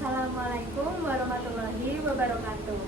Assalamualaikum warahmatullahi wabarakatuh.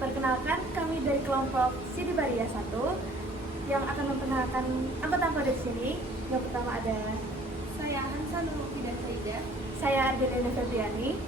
Perkenalkan, kami dari kelompok Sidi Baria 1 yang akan memperkenalkan anggota-anggota di sini. Yang pertama ada Saya Hansa Nurmufi dan Saida. saya Ardelina Febriani,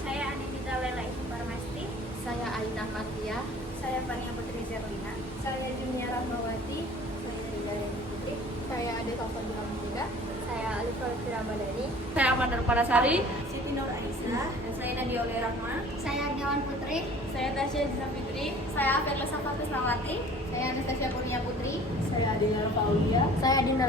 Saya Anindita Lela Isu Parmasti. Saya Aina Fatia. Saya Fania Putri Zerlina. saya Junia Rahmawati, Saya Rida Dewi Putri. Saya Ade Taufan Muda. Saya Alif Fira Madani. Saya Amanda Palasari. Siti Nur Aisyah. Dan saya Nadia Oleh Rahma. Saya Arniawan Putri. Saya Tasya Jisa Fitri. Saya Firla Safa Krisnawati. Saya Anastasia Kurnia Putri. saya Adina Paulia. Saya Dinda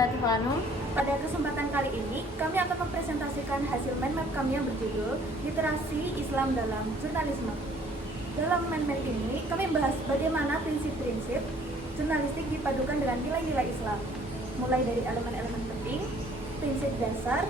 Latifano. Pada kesempatan kali ini, kami akan mempresentasikan hasil mind map kami yang berjudul Literasi Islam dalam Jurnalisme. Dalam mind map ini, kami membahas bagaimana prinsip-prinsip jurnalistik dipadukan dengan nilai-nilai Islam, mulai dari elemen-elemen penting, prinsip dasar,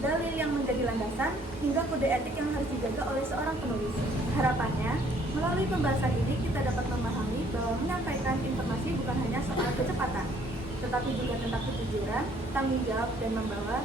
dalil yang menjadi landasan, hingga kode etik yang harus dijaga oleh seorang penulis. Harapannya, melalui pembahasan ini kita dapat memahami bahwa menyampaikan informasi bukan hanya soal kecepatan, tetapi juga tentang kejujuran, tanggung jawab, dan membawa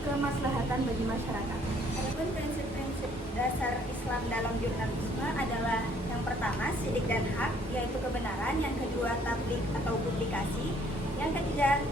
kemaslahatan bagi masyarakat. Adapun prinsip-prinsip dasar Islam dalam jurnalisme adalah yang pertama sidik dan hak, yaitu kebenaran. Yang kedua tablik atau publikasi. Yang ketiga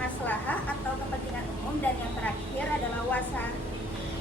maslahah atau kepentingan umum, dan yang terakhir adalah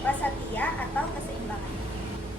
wasatiyah atau keseimbangan.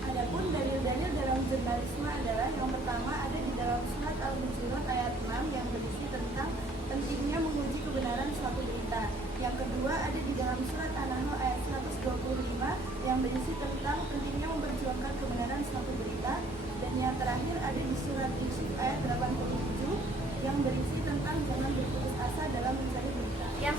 Adapun dalil-dalil dalam jurnalisme adalah yang pertama ada di dalam surat Al-Hujurat ayat 6 yang berisi tentang pentingnya menguji kebenaran suatu berita. Yang kedua ada di dalam surat An-Nahl ayat 125 yang berisi tentang pentingnya memperjuangkan kebenaran suatu berita. Dan yang terakhir ada di surat Yusuf ayat 87 yang berisi tentang jangan berputus asa dalam mencari berita. Yang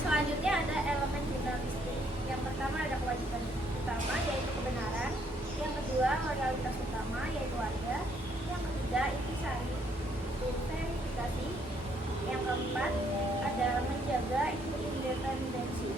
selanjutnya ada elemen jurnalistik. Yang pertama ada kewajiban utama, yaitu kebenaran. Yang kedua loyalitas utama, yaitu warga. Yang ketiga intisari, itu verifikasi. Yang keempat ada menjaga independensi.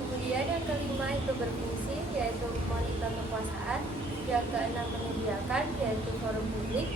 Kemudian yang kelima itu berfungsi, yaitu monitor kekuasaan. Yang keenam menyediakan, yaitu forum publik.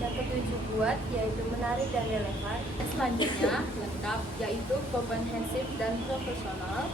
Yang ketujuh buat, yaitu menarik dan relevan. Selanjutnya lengkap, yaitu komprehensif dan profesional.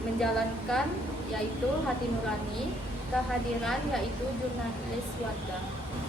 Menjalankan, yaitu hati nurani. Kehadiran, yaitu jurnalis warga.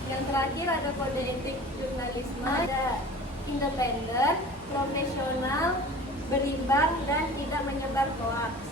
Yang terakhir ada kode etik jurnalisme, ada independen, profesional, berimbang, dan tidak menyebar hoaks.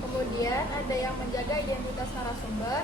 Kemudian ada yang menjaga identitas narasumber,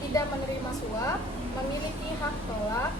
tidak menerima suap, memiliki hak tolak,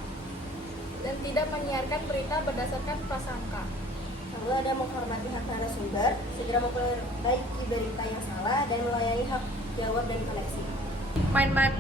dan tidak menyiarkan berita berdasarkan prasangka. Lalu ada menghormati hak narasumber, segera memperbaiki berita yang salah, dan melayani hak jawab dan koleksi. Mind map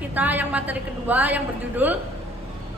kita yang materi kedua yang berjudul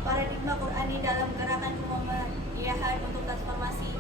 Paradigma Qur'ani dalam gerakan Muhammadiyahan untuk transformasi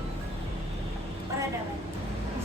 peradaban.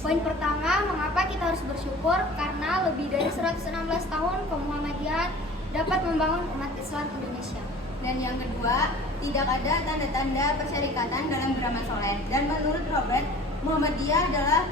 Poin pertama, mengapa kita harus bersyukur? Karena lebih dari 116 tahun kemuhammadiyahan dapat membangun umat Islam Indonesia. Dan yang kedua, tidak ada tanda-tanda persyarikatan dalam beramal soleh. Dan menurut Robert, Muhammadiyah adalah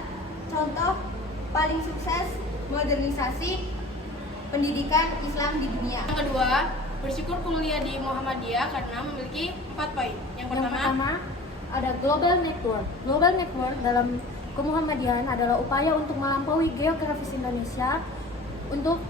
contoh paling sukses modernisasi pendidikan Islam di dunia. Yang kedua, bersyukur kuliah di Muhammadiyah karena memiliki 4 poin. Yang pertama ada Global Network. Global Network dalam kemuhammadiyahan adalah upaya untuk melampaui geografis Indonesia untuk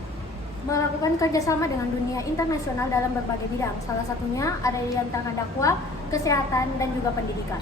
melakukan kerjasama dengan dunia internasional dalam berbagai bidang. Salah satunya ada di antara dakwah, kesehatan, dan juga pendidikan.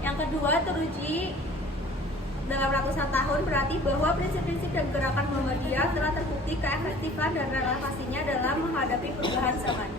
Yang kedua, teruji dalam ratusan tahun, berarti bahwa prinsip-prinsip dan gerakan Muhammadiyah telah terbukti keefektifan dan relevansinya dalam menghadapi perubahan zaman.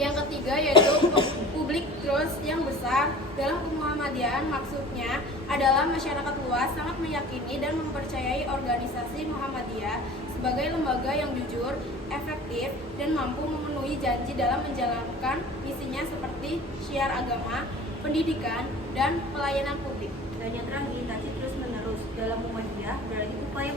Yang ketiga yaitu public trust yang besar dalam kemuhammadiyahan, maksudnya adalah masyarakat luas sangat meyakini dan mempercayai organisasi Muhammadiyah sebagai lembaga yang jujur, efektif, dan mampu memenuhi janji dalam menjalankan misinya seperti syiar agama, pendidikan, dan pelayanan publik. Dan yang terakhir, kaji terus menerus dalam Muhammadiyah berarti upaya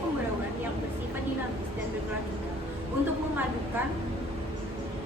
pembaruan yang bersifat dinamis dan berkelanjutan untuk memadukan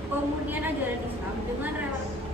pemurnian ajaran Islam dengan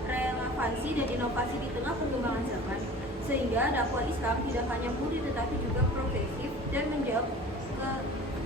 relevansi dan inovasi di tengah perkembangan zaman, sehingga dakwah Islam tidak hanya murni tetapi juga progresif dan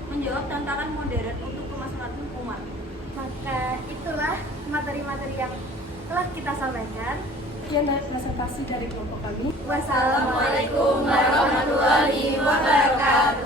menjawab tantangan modern untuk kemaslahatan umat. Maka itulah materi-materi yang telah kita sampaikan. Sekian dari presentasi dari kelompok kami. Wassalamualaikum warahmatullahi wabarakatuh.